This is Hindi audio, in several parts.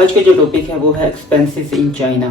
आज का जो टॉपिक है वो है एक्सपेंसेस इन चाइना,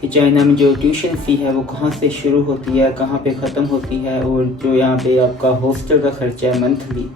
कि चाइना में जो ट्यूशन फ़ी है वो कहाँ से शुरू होती है, कहाँ पे ख़त्म होती है, और जो यहाँ पे आपका हॉस्टल का खर्चा है मंथली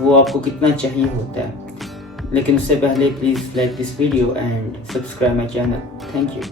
वो आपको कितना चाहिए होता है। लेकिन उससे पहले please like this video and subscribe my channel, thank you.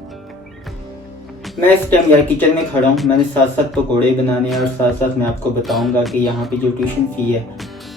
मैं इस टाइम यार किचन में खड़ा हूँ, मैंने साथ साथ पकौड़े बनाने और साथ साथ मैं आपको बताऊँगा कि यहाँ पे जो ट्यूशन फ़ी है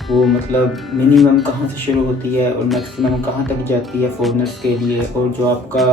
वो मतलब मिनिमम कहाँ से शुरू होती है और मैक्सिमम कहाँ तक जाती है फॉरेनर्स के लिए, और जो आपका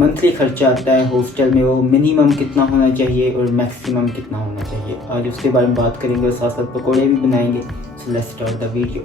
मंथली खर्चा आता है हॉस्टल में वो मिनिमम कितना होना चाहिए और मैक्सिमम कितना होना चाहिए। आज उसके बारे में बात करेंगे और साथ साथ पकौड़े भी बनाएंगे। So let's start the video.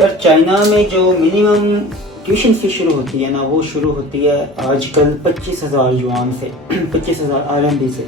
यार चाइना में जो मिनिमम ट्यूशन फ़ी शुरू होती है ना, वो शुरू होती है आजकल 25,000 युआन से 25,000 RMB से।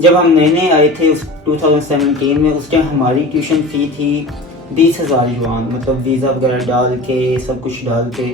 जब हम नए नए आए थे उस 2017 में, उस टाइम हमारी ट्यूशन फ़ी थी 20,000 युआन, मतलब वीज़ा वगैरह डाल के सब कुछ डाल के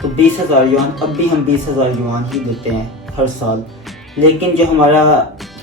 तो 20,000 युआन। अब भी हम 20,000 युआन ही देते हैं हर साल। लेकिन जो हमारा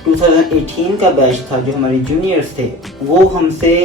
2018 का बैच था, जो हमारे जूनियर्स थे, वो हमसे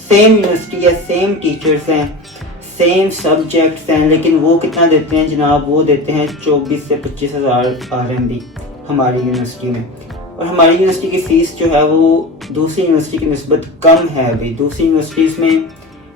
सेम यूनिवर्सिटी है, सेम टीचर्स हैं, सेम सब्जेक्ट्स हैं, लेकिन वो कितना देते हैं जनाब, वो देते हैं 24 से 25,000 RMB हमारी यूनिवर्सिटी में। और हमारी यूनिवर्सिटी की फ़ीस जो है वो दूसरी यूनिवर्सिटी की निस्बत कम है। अभी दूसरी यूनिवर्सिटीज़ में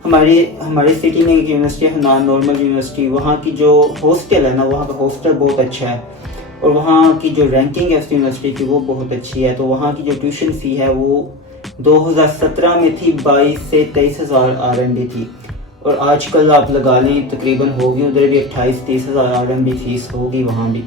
हमारे सिटी में एक यूनिवर्सिटी है नॉन नॉर्मल यूनिवर्सिटी, वहाँ की जो हॉस्टल है ना, वहाँ का हॉस्टल बहुत अच्छा है और वहाँ की जो रैंकिंग है उस यूनिवर्सिटी की वो बहुत अच्छी है। तो वहाँ की जो ट्यूशन फ़ी है वो 2017 में थी 22 से 23,000 RMB थी, और आजकल आप लगा लें तकरीबन होगी उधर भी 28-30,000 RMB फ़ीस होगी वहाँ भी।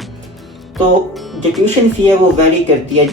तो जो ट्यूशन फ़ी है वो वेरी करती है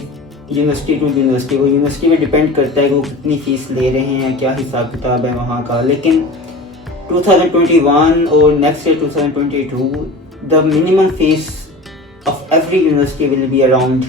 यूनिवर्सिटी टू यूनिवर्सिटी, वो यूनिवर्सिटी पे डिपेंड करता है कि वो कितनी फ़ीस ले रहे हैं, क्या हिसाब किताब है वहाँ का। लेकिन 2021 और next year 2022 the minimum fees of every university will be around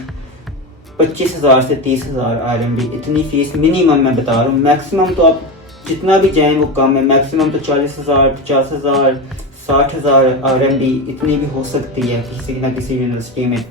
25,000 से 30,000 RMB। इतनी फ़ीस मिनिमम मैं बता रहा हूँ। मैक्सिमम तो आप जितना भी जाएँ वो कम है, मैक्सिमम तो 40,000, 50,000, 60,000 RMB इतनी भी हो सकती है किसी न किसी यूनिवर्सिटी में।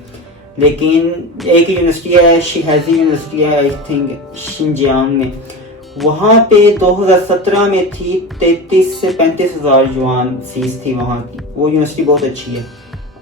लेकिन एक यूनिवर्सिटी है, शिहाजी यूनिवर्सिटी है आई थिंक शिनजियांग में, वहाँ पे 2017 में थी 33 से 35,000 युआन फीस थी वहाँ की। वो यूनिवर्सिटी बहुत अच्छी है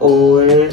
और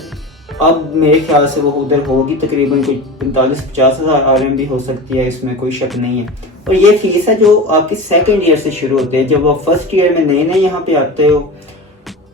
अब मेरे ख्याल से वो उधर होगी तकरीबन कोई 45-50,000 RMB हो सकती है, इसमें कोई शक नहीं है। और ये फीस है जो आपकी सेकेंड ईयर से शुरू होते हैं। जब आप फर्स्ट ईयर में नए नए यहाँ पे आते हो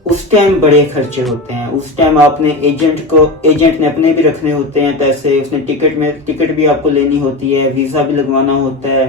उस टाइम बड़े खर्चे होते हैं। उस टाइम आपने एजेंट ने अपने भी रखने होते हैं पैसे, उसने टिकट भी आपको लेनी होती है, वीज़ा भी लगवाना होता है,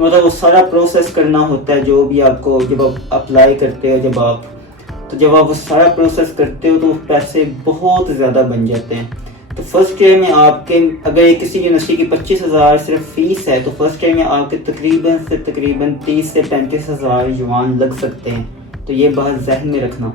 मतलब वो सारा प्रोसेस करना होता है जो भी आपको जब आप अप्लाई करते हो। जब आप वो सारा प्रोसेस करते हो तो पैसे बहुत ज़्यादा बन जाते हैं। तो फर्स्ट ईयर में आपके अगर किसी यूनिवर्सिटी की 25,000 सिर्फ फीस है तो फर्स्ट ईयर में आपके तकरीबन 30 से 35,000 युआन लग सकते हैं। तो ये बात जहन में रखना।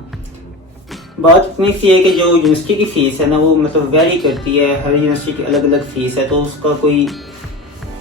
बात इतनी सी है कि जो यूनिवर्सिटी की फ़ीस है ना वो मतलब वेरी करती है, हर यूनिवर्सिटी की अलग अलग फ़ीस है, तो उसका कोई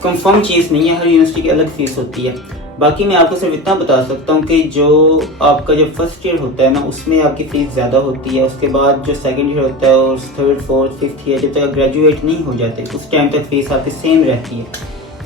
कंफर्म चीज़ नहीं है, हर यूनिवर्सिटी की अलग फ़ीस होती है। बाकी मैं आपको सिर्फ इतना बता सकता हूँ कि जो आपका जब फर्स्ट ईयर होता है ना उसमें आपकी फ़ीस ज़्यादा होती है। उसके बाद जो सेकेंड ईयर होता है और थर्ड फोर्थ फिफ्थ ईयर जब तक ग्रेजुएट नहीं हो जाते उस टाइम तक फ़ीस आपकी सेम रहती है।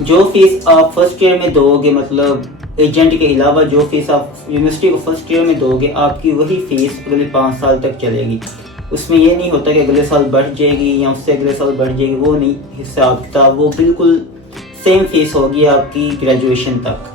जो फीस आप फर्स्ट ईयर में दोगे, मतलब एजेंट के अलावा जो फीस आप यूनिवर्सिटी को फर्स्ट ईयर में दोगे, आपकी वही फीस अगले 5 साल तक चलेगी। उसमें ये नहीं होता कि अगले साल बढ़ जाएगी या उससे अगले साल बढ़ जाएगी, वो नहीं हिसाब किताब, वो बिल्कुल सेम फीस होगी आपकी ग्रेजुएशन तक।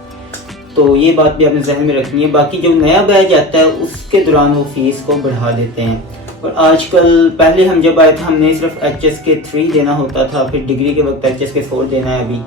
तो ये बात भी आपने जहन में रखनी है। बाकी जो नया बैच आता है उसके दौरान वो फीस को बढ़ा देते हैं। और आजकल पहले हम जब आए थे हमने सिर्फ HSK 3 देना होता था, फिर डिग्री के वक्त HSK 4 देना है अभी।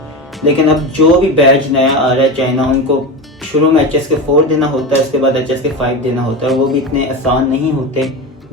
लेकिन अब जो भी बैच नया आ रहा है चाइना, उनको शुरू में HSK 4 देना होता है, उसके बाद HSK 5 देना होता है। वो भी इतने आसान नहीं होते,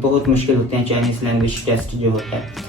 बहुत मुश्किल होते हैं चाइनीज़ लैंग्वेज टेस्ट जो होता है।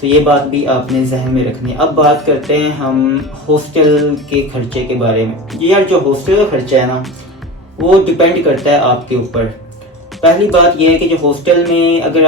तो ये बात भी आपने जहन में रखनी है। अब बात करते हैं हम हॉस्टल के खर्चे के बारे में। यार जो हॉस्टल का खर्चा है ना वो डिपेंड करता है आपके ऊपर। पहली बात यह है कि जो हॉस्टल में अगर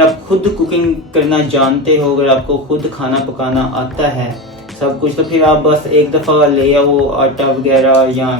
आप खुद कुकिंग करना जानते हो, अगर आपको खुद खाना पकाना आता है सब कुछ, तो फिर आप बस एक दफ़ा ले आओ आटा वगैरह या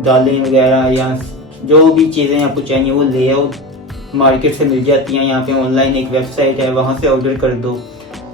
दालें वगैरह या जो भी चीज़ें आपको चाहिए वो ले आओ, मार्केट से मिल जाती हैं। यहाँ पे ऑनलाइन एक वेबसाइट है, वहाँ से ऑर्डर कर दो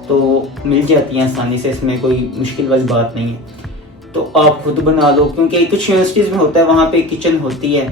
तो मिल जाती हैं आसानी से, इसमें कोई मुश्किल वाली बात नहीं है। तो आप खुद बना लो, क्योंकि कुछ यूनिवर्सिटीज़ में होता है वहाँ पे किचन होती है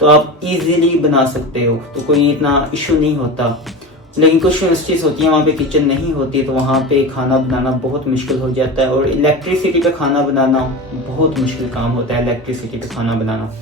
तो आप इजीली बना सकते हो, तो कोई इतना इशू नहीं होता। लेकिन कुछ यूनिवर्सिटीज़ होती हैं वहाँ पे किचन नहीं होती, तो वहाँ पे खाना बनाना बहुत मुश्किल हो जाता है। और इलेक्ट्रिसिटी पे खाना बनाना बहुत मुश्किल काम होता है, इलेक्ट्रिसिटी पे खाना बनाना,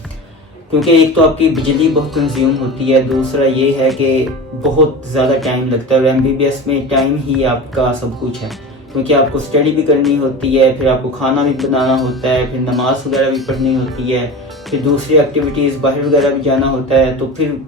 क्योंकि एक तो आपकी बिजली बहुत कंज्यूम होती है, दूसरा ये है कि बहुत ज़्यादा टाइम लगता है। और MBBS में टाइम ही आपका सब कुछ है, क्योंकि आपको स्टडी भी करनी होती है, फिर आपको खाना भी बनाना होता है, फिर नमाज वगैरह भी पढ़नी होती है, फिर दूसरी एक्टिविटीज़ बाहर वगैरह भी जाना होता है। तो फिर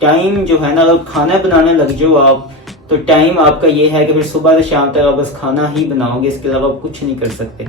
टाइम जो है ना, अगर खाना बनाने लग जाओ आप, तो टाइम आपका ये है कि फिर सुबह से शाम तक आप बस खाना ही बनाओगे, इसके अलावा आप कुछ नहीं कर सकते।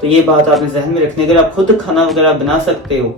तो ये बात आपने जहन में रखनी। अगर आप खुद खाना वगैरह बना सकते हो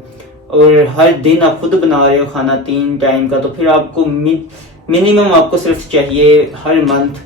और हर दिन आप खुद बना रहे हो खाना 3 टाइम का, तो फिर आपको मिनिमम आपको सिर्फ चाहिए हर मंथ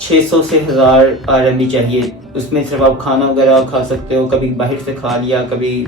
600 से 1000 RMB चाहिए। उसमें सिर्फ आप खाना वगैरह खा सकते हो, कभी बाहर से खा लिया, कभी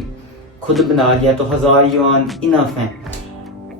खुद बना लिया, तो 1000 युआन इनफ है।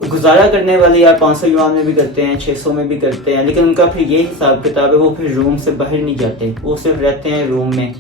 गुजारा करने वाले यार 500 युआन में भी करते हैं, 600 में भी करते हैं, लेकिन उनका फिर ये हिसाब किताब है, वो फिर रूम से बाहर नहीं जाते, वो सिर्फ रहते हैं रूम में।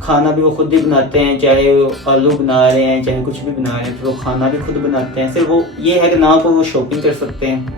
खाना भी वो खुद ही बनाते हैं, चाहे वो आलू बना रहे हैं, चाहे कुछ भी बना रहे हैं, तो वो खाना भी खुद बनाते हैं। सिर्फ वो ये है कि ना को वो शॉपिंग कर सकते हैं,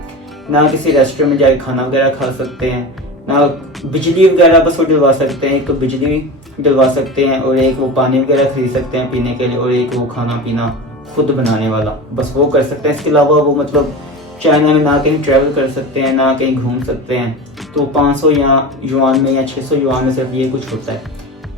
ना किसी रेस्टोरेंट में जाके खाना वगैरह खा सकते हैं, ना बिजली वगैरह बस वो डलवा सकते हैं। एक तो बिजली डलवा सकते हैं, और एक वो पानी वगैरह खरीद सकते हैं पीने के लिए, और एक वो खाना पीना खुद बनाने वाला, बस वो कर सकते हैं। इसके अलावा वो मतलब चाइना में ना कहीं ट्रैवल कर सकते हैं, ना कहीं घूम सकते हैं। तो 500 युआन में या 600 युआन में सिर्फ ये कुछ होता है।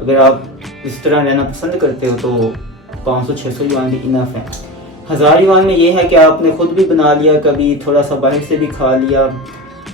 अगर आप इस तरह रहना पसंद करते हो तो 500-600 युआन भी इनफ है। 1000 युआन में ये है कि आपने खुद भी बना लिया, कभी थोड़ा सा बाहर से भी खा लिया,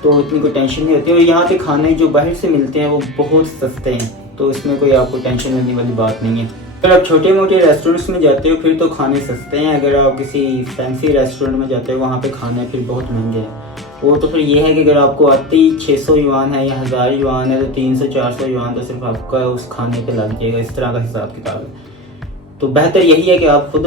तो इतनी कोई टेंशन नहीं होती। और यहाँ पे खाने जो बाहर से मिलते हैं वो बहुत सस्ते हैं, तो इसमें कोई आपको टेंशन लेने वाली बात नहीं है। अगर आप छोटे मोटे रेस्टोरेंट्स में जाते हो फिर तो खाने सस्ते हैं, अगर आप किसी फैंसी रेस्टोरेंट में जाते हो वहाँ पे खाने फिर बहुत महंगे हैं। वो तो फिर ये है कि अगर आपको आते ही 600 युआन है या 1000 युआन है, तो 300-400 युआन तो सिर्फ आपका उस खाने पे लग जाएगा। इस तरह का हिसाब किताब है। तो बेहतर यही है कि आप खुद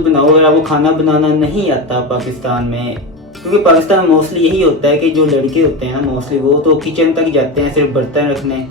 बनाओ। अगर आपको खाना बनाना नहीं आता पाकिस्तान में, क्योंकि पाकिस्तान में मोस्टली यही होता है कि जो लड़के होते हैं ना मोस्टली वो तो किचन तक जाते हैं सिर्फ बर्तन रखने,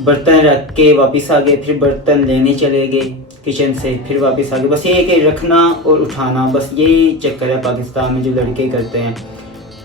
बर्तन रख के वापस आ गए, फिर बर्तन लेने चले गए किचन से, फिर वापस आ गए। बस ये है कि रखना और उठाना, बस यही चक्कर है पाकिस्तान में जो लड़के करते हैं।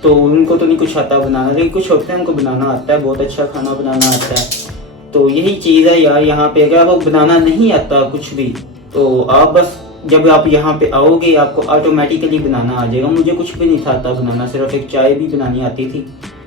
तो उनको तो नहीं कुछ आता बनाना, लेकिन कुछ होते हैं उनको बनाना आता है, बहुत अच्छा खाना बनाना आता है। तो यही चीज़ है यार यहाँ पे। अगर आपको बनाना नहीं आता कुछ भी, तो आप बस जब आप यहाँ पे आओगे आपको ऑटोमेटिकली बनाना आ जाएगा। मुझे कुछ भी नहीं था आता बनाना, सिर्फ एक चाय भी बनानी आती थी,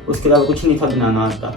उसके अलावा कुछ नहीं था बनाना आता।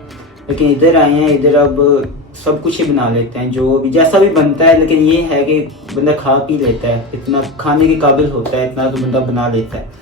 लेकिन इधर आए हैं, इधर अब सब कुछ ही बना लेते हैं, जो भी जैसा भी बनता है। लेकिन ये है कि बंदा खा पी लेता है, इतना खाने के काबिल होता है, इतना तो बंदा बना लेता है।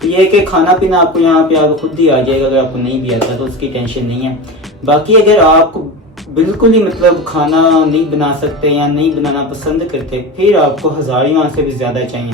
तो ये है कि खाना पीना आपको यहाँ पे आगे खुद ही आ जाएगा। अगर आपको नहीं भी आता तो उसकी टेंशन नहीं है। बाकी अगर आपको बिल्कुल ही मतलब खाना नहीं बना सकते या नहीं बनाना पसंद करते, फिर आपको 1000 युआन से भी ज़्यादा चाहिए,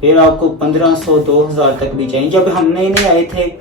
फिर आपको 1500-2000 तक भी चाहिए। जब हम नए नए आए थे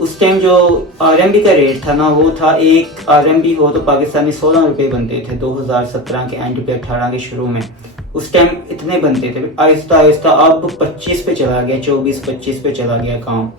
उस टाइम जो RMB का रेट था ना, वो था 1 RMB हो तो पाकिस्तानी 16 रुपये बनते थे 2017 के एंड पे, 18 के शुरू में उस टाइम इतने बनते थे। आहिस्ता आहिस्ता अब 25 पे चला गया, 24-25 पे चला गया काम।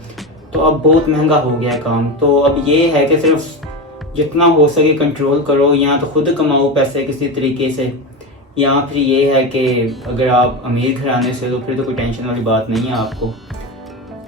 तो अब बहुत महंगा हो गया काम। तो अब ये है कि सिर्फ जितना हो सके कंट्रोल करो, या तो खुद कमाओ पैसे किसी तरीके से, या फिर ये है कि अगर आप अमीर घराने से तो फिर तो कोई टेंशन वाली बात नहीं है आपको।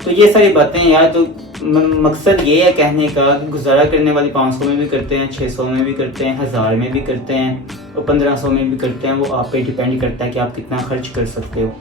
तो ये सारी बातें यार, तो मकसद ये है कहने का कि गुजारा करने वाली 500 में भी करते हैं, 600 में भी करते हैं, 1000 में भी करते हैं और 1500 में भी करते हैं। वो आप पे डिपेंड करता है कि आप कितना खर्च कर सकते हो।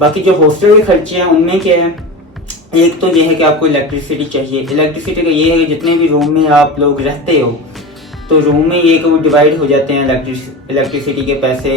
बाकी जो हॉस्टल के खर्चे हैं उनमें क्या है, एक तो ये है कि आपको इलेक्ट्रिसिटी चाहिए। इलेक्ट्रिसिटी का ये है कि जितने भी रूम में आप लोग रहते हो तो रूम में ये कि वो डिवाइड हो जाते हैं, इलेक्ट्रिसिटी के पैसे,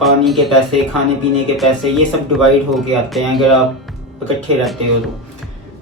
पानी के पैसे, खाने पीने के पैसे, ये सब डिवाइड होके आते हैं अगर आप इकट्ठे रहते हो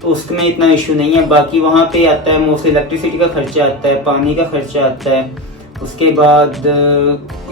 तो उसमें इतना इशू नहीं है। बाकी वहाँ पे आता है मोस्टली इलेक्ट्रिसिटी का खर्चा आता है, पानी का खर्चा आता है, उसके बाद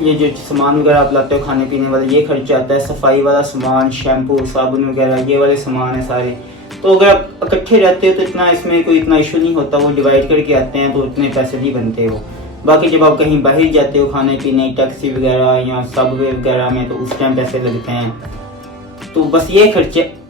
ये जो सामान वगैरह आप लाते हो खाने पीने वाले ये खर्चा आता है, सफाई वाला सामान, शैम्पू साबुन वगैरह ये वाले सामान है सारे। तो अगर आप इकट्ठे रहते हो तो इतना इसमें कोई इतना इशू नहीं होता, वो डिवाइड करके आते हैं तो इतने पैसे नहीं बनते हो। बाकी जब आप कहीं बाहर जाते हो खाने पीने, टैक्सी वगैरह या सबवे वगैरह में, तो उस टाइम पैसे लगते हैं। तो बस ये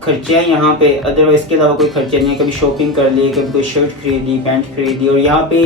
खर्चे हैं यहाँ पे, अदरवाइज के अलावा कोई खर्चे नहीं है। कभी शॉपिंग कर ली, कभी कोई शर्ट खरीदी, पैंट खरीदी। और यहाँ पे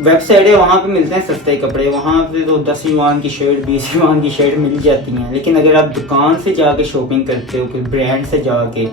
वेबसाइट है, वहाँ पे मिलते हैं सस्ते कपड़े, वहाँ पे तो 10 युआन की शर्ट, 20 युआन की शर्ट मिल जाती हैं। लेकिन अगर आप दुकान से जाके शॉपिंग करते हो, कोई ब्रांड से जाके,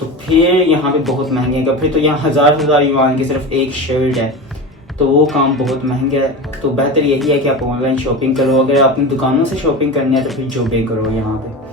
तो फिर यहाँ पे बहुत महंगे का, फिर तो यहाँ हज़ार युआन की सिर्फ एक शर्ट है, तो वो काम बहुत महंगा है। तो बेहतर यही है कि आप ऑनलाइन शॉपिंग करो। अगर आपने दुकानों से शॉपिंग करनी है तो फिर जॉबिंग करो यहाँ पे।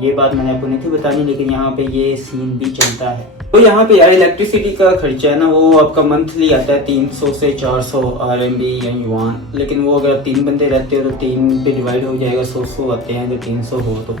ये बात मैंने आपको नहीं थी बतानी, लेकिन यहाँ पे ये सीन भी चलता है। तो यहाँ पे यार इलेक्ट्रिसिटी का खर्चा है ना, वो आपका मंथली आता है 300 से 400 RMB या युआन। लेकिन वो अगर 3 बंदे रहते हो तो 3 पे डिवाइड हो जाएगा, 100 आते हैं अगर 300 हो तो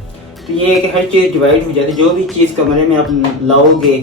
ये है कि हर चीज़ डिवाइड हो जाती है। जो भी चीज़ कमरे में आप लाओगे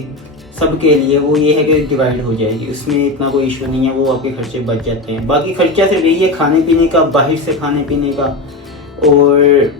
सबके लिए, वो ये है कि डिवाइड हो जाएगी, उसमें इतना कोई इशू नहीं है, वो आपके खर्चे बच जाते हैं। बाकी खर्चा सिर्फ यही है खाने पीने का, बाहर से खाने पीने का और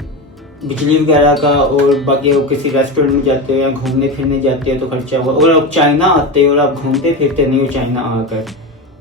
बिजली वगैरह का, और बाकी आप किसी रेस्टोरेंट में जाते हो या घूमने फिरने जाते हो तो खर्चा हुआ। अगर आप चाइना आते हो और आप घूमते फिरते नहीं हो चाइना आकर,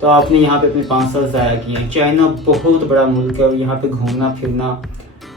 तो आपने यहाँ पे अपने 5 साल ज़ाया किए हैं। चाइना बहुत बड़ा मुल्क है और यहाँ पे घूमना फिरना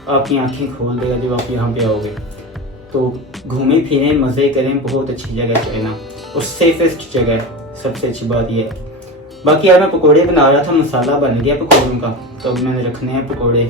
आपकी आंखें खोल देगा जब आप यहाँ पे आओगे। तो घूमें फिरें, मज़े करें, बहुत अच्छी जगह है चाइना और सेफेस्ट जगह है, सबसे अच्छी बात ये है। बाकी यार मैं पकोड़े बना रहा था, मसाला बन गया पकोड़ों का, तो मैंने रखने हैं पकोड़े।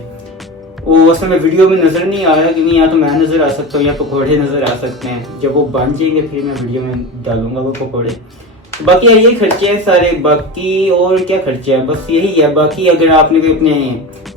वो वैसे में वीडियो में नज़र नहीं आ रहा, क्योंकि या तो मैं नज़र आ सकता हूँ या पकोड़े नज़र आ सकते हैं। जब वो बन जाएंगे फिर मैं वीडियो में डालूंगा वो पकोड़े। बाकी यार ये खर्चे हैं सारे, बाकी और क्या खर्चे हैं, बस यही है। बाकी अगर आपने कोई अपने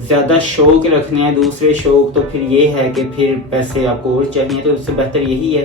ज़्यादा शौक रखने हैं, दूसरे शौक, तो फिर ये है कि फिर पैसे आपको और चाहिए। तो उससे बेहतर यही है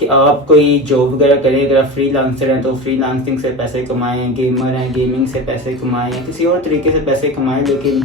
कि आप कोई जॉब वगैरह करें। अगर आप फ्रीलांसर हैं तो फ्रीलांसिंग से पैसे कमाएं, गेमर हैं गेमिंग से पैसे कमाएं, या किसी और तरीके से पैसे कमाएं, लेकिन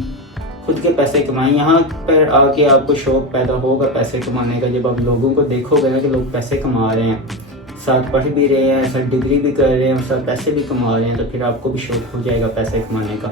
खुद के पैसे कमाएं। यहाँ पर आके आपको शौक पैदा होगा पैसे कमाने का, जब आप लोगों को देखोगे ना कि लोग पैसे कमा रहे हैं, साथ पढ़ भी रहे हैं, साथ डिग्री भी कर रहे हैं और साथ पैसे भी कमा रहे हैं, तो फिर आपको भी शौक हो जाएगा पैसे कमाने का।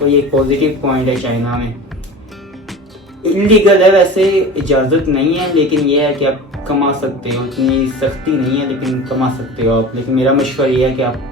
तो ये एक पॉजिटिव पॉइंट है चाइना में। इलीगल है वैसे, इजाज़त नहीं है, लेकिन ये है कि आप कमा सकते हो, इतनी सख्ती नहीं है लेकिन कमा सकते हो आप। लेकिन मेरा मशवरा ये है कि आप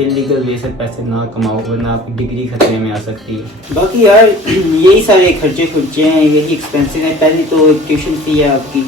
इलीगल वे से पैसे ना कमाओ, वरना आपकी डिग्री खतरे में आ सकती है। बाकी यार यही सारे खर्चे हैं, यही एक्सपेंसिव है। पहली तो ट्यूशन फी है आपकी,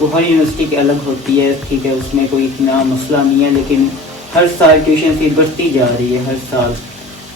वो हर यूनिवर्सिटी की अलग होती है, ठीक है, उसमें कोई इतना मसला नहीं है, लेकिन हर साल ट्यूशन फी बढ़ती जा रही है हर साल।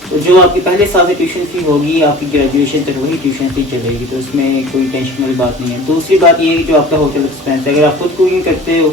तो जो आपकी पहले साल से ट्यूशन फी होगी आपकी ग्रेजुएशन तक वही ट्यूशन फी चलेगी, तो उसमें कोई टेंशन वाली बात नहीं है। दूसरी बात ये है कि जो आपका होटल एक्सपेंस है, अगर आप खुद कुकिंग करते हो,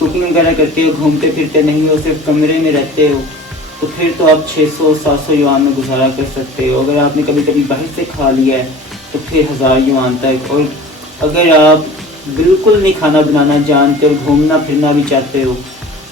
कुकिंग वगैरह करते हो, घूमते फिरते नहीं हो, सिर्फ कमरे में रहते हो, तो फिर तो आप 600-700 युआन में गुजारा कर सकते हो। अगर आपने कभी कभी बाहर से खा लिया है तो फिर 1000 युआन तक। और अगर आप बिल्कुल नहीं खाना बनाना जानते हो, घूमना फिरना भी चाहते हो,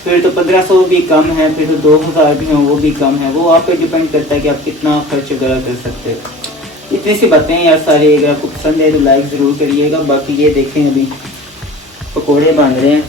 फिर तो 1500 भी कम है, फिर तो 2000 भी हो वो भी कम है। वो आप पे डिपेंड करता है कि आप कितना खर्च वगैरह कर सकते हो। इतनी सी बातें हैं यार सारी। अगर आपको पसंद है तो लाइक ज़रूर करिएगा। बाकी ये देखें अभी पकोड़े बन रहे हैं,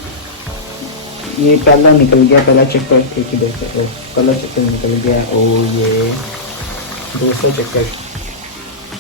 ये पहला निकल गया, पहला चक्कर ठीक ही देखते, पहला चक्कर निकल गया और ये 200 चक्कर।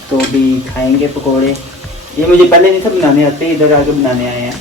तो भी खाएंगे पकोड़े। ये मुझे पहले नहीं था बनाने आते, इधर आके बनाने आए हैं।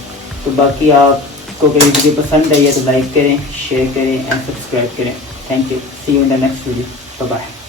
तो बाकी आपको अगर वीडियो पसंद आई है तो लाइक करें, शेयर करें एंड सब्सक्राइब करें। Thank you, see you in the next video, bye bye.